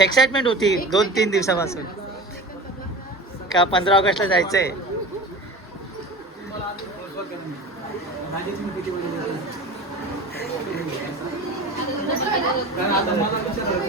Excitement होती 2-3 दिवसापासून का 15 ऑगस्टला जायचंय.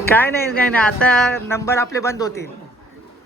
काय नाही आता नंबर आपले बंद होतील.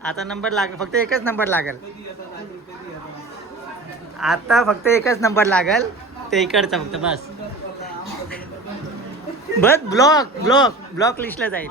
आता नंबर फक्त एकच नंबर लागेल. आता फक्त एकच नंबर लागेल ते इकडचा फक्त बस. ब्लॉक लिस्टला जाईल.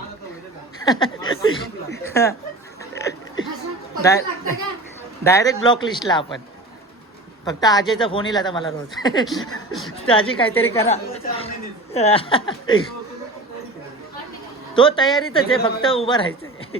डायरेक्ट ब्लॉक लिस्टला आपण. फक्त आजीचा फोन येईल आता मला रोज. आजी काहीतरी करा. तो तयारीतच आहे, फक्त उभं राहायचंय.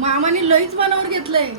मामाने लईच मनावर घेतलंय.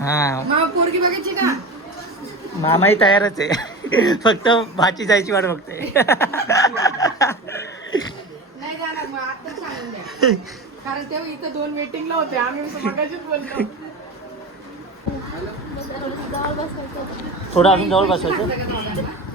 हा मामा पोरगी बघायची का? मामाही तयारच आहे. फक्त भाची जायची वाट बघते. नाही जाणार मग आता सांगून द्या. कारण तेव्हा इथं 2 वेटिंगला होते. आम्ही मगाशीच बोललो. थोडं अजून जवळ बसवायचं.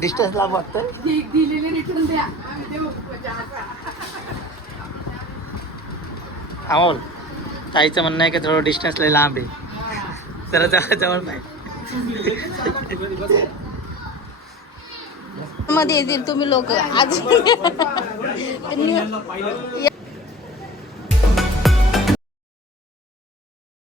डिस्टन्स लांब वाटतंय. दिलेले रिटर्न द्या. अमोल ताईचं म्हणणं आहे की थोडं डिस्टन्स लय लांब आहे. जरा जवळ पाहिजे. मध्ये येतील तुम्ही लोक आज.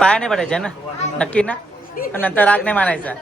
पाया नाही पडायच्या ना नक्की ना. नंतर राग नाही मानायचा.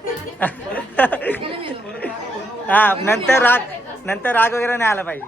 हा नंतर राग वगैरे नाही आला पाहिजे.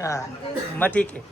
हा मग ठीक आहे.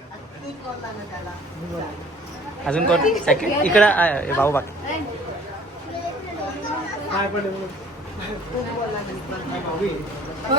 अजून कोण सेकंड इकडं भाऊ बाकी.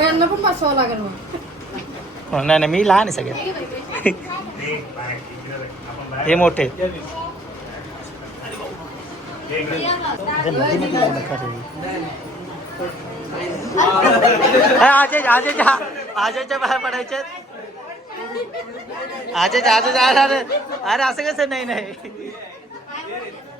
यांना पण बसवावं लागेल मग. नाही मी लहान आहे सगळे. हे मोठे. आजच्या बाहेर पडायचे. आजच्या अरे असं कसं नाही.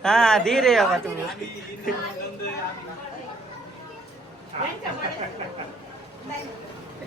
हा धीर आहे बाबा तू.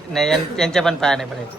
नाही यांच्या पण पाया नाही पडायचे.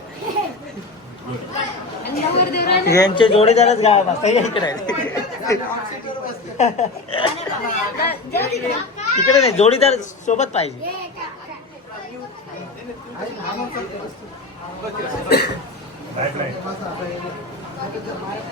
यांचे जोडीदारच गाव मस्त इकडे. तिकडे नाही जोडीदार सोबत पाहिजे.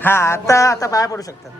हा आता पाया पडू शकतात.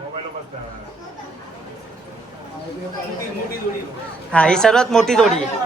हा ही सर्वात मोठी जोडी आहे.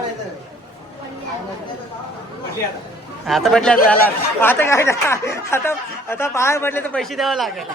आता म्हटलं झाला. आता काय आता पाय म्हटले तर पैसे द्यावे लागेल.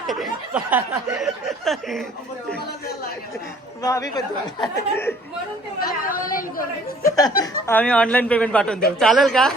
आम्ही ऑनलाईन पेमेंट पाठवून देऊ. चालेल का?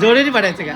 जोडीने पडायचं का?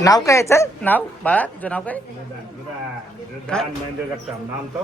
नाव काय याचं? नाव बाळा तुझं नाव काय? नाम तो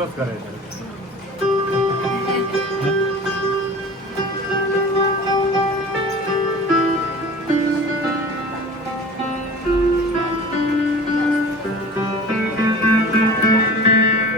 सर्वच करायचं.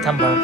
थांबा.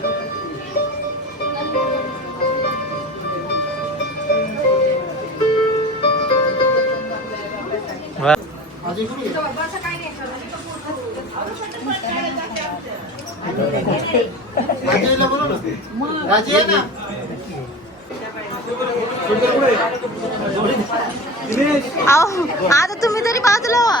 अहो आता तुम्ही तरी बाजूला व्हा.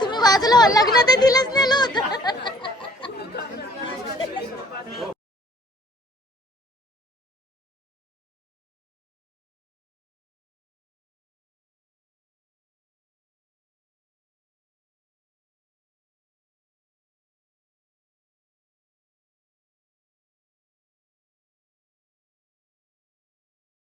तुम्ही बाजूला व्हा. लग्न तर दिलंच नेलं होतं.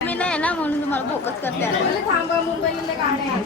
मी नाही ना म्हणून तुम्हाला फोकस करते आता. थांबा, मुंबईला गाड्या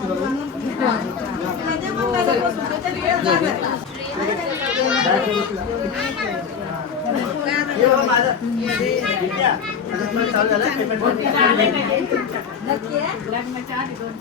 लग्नाच्या आधी 2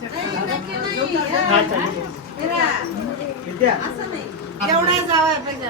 एवढा जावाय पाहिजे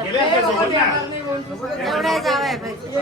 एवढा जावाय पाहिजे.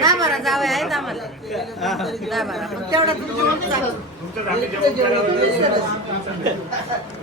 दहा बारा जावाय आहेत आम्हाला. 10-12 तेवढा तुमच्या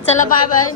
चला बाय बाय.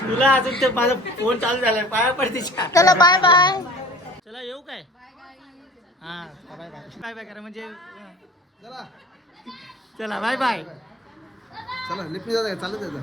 तुला अजून ते माझा फोन चालू झालाय, पाया पडते. चला बाय बाय. चला येऊ काय? हा बाय बाय. बाय बाय करा म्हणजे चला बाय बाय. चला लिफ्टने जाता चालत जायचं.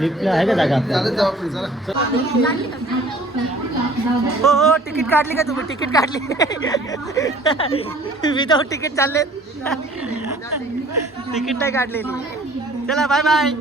लिफ्टला आहे का जागा? चालत जाऊ आपण चला. हो हो तिकीट काढली का तुम्ही? तिकीट काढली? विदाऊट तिकीट चालले? तिकीट नाही काढलेली. चला बाय बाय.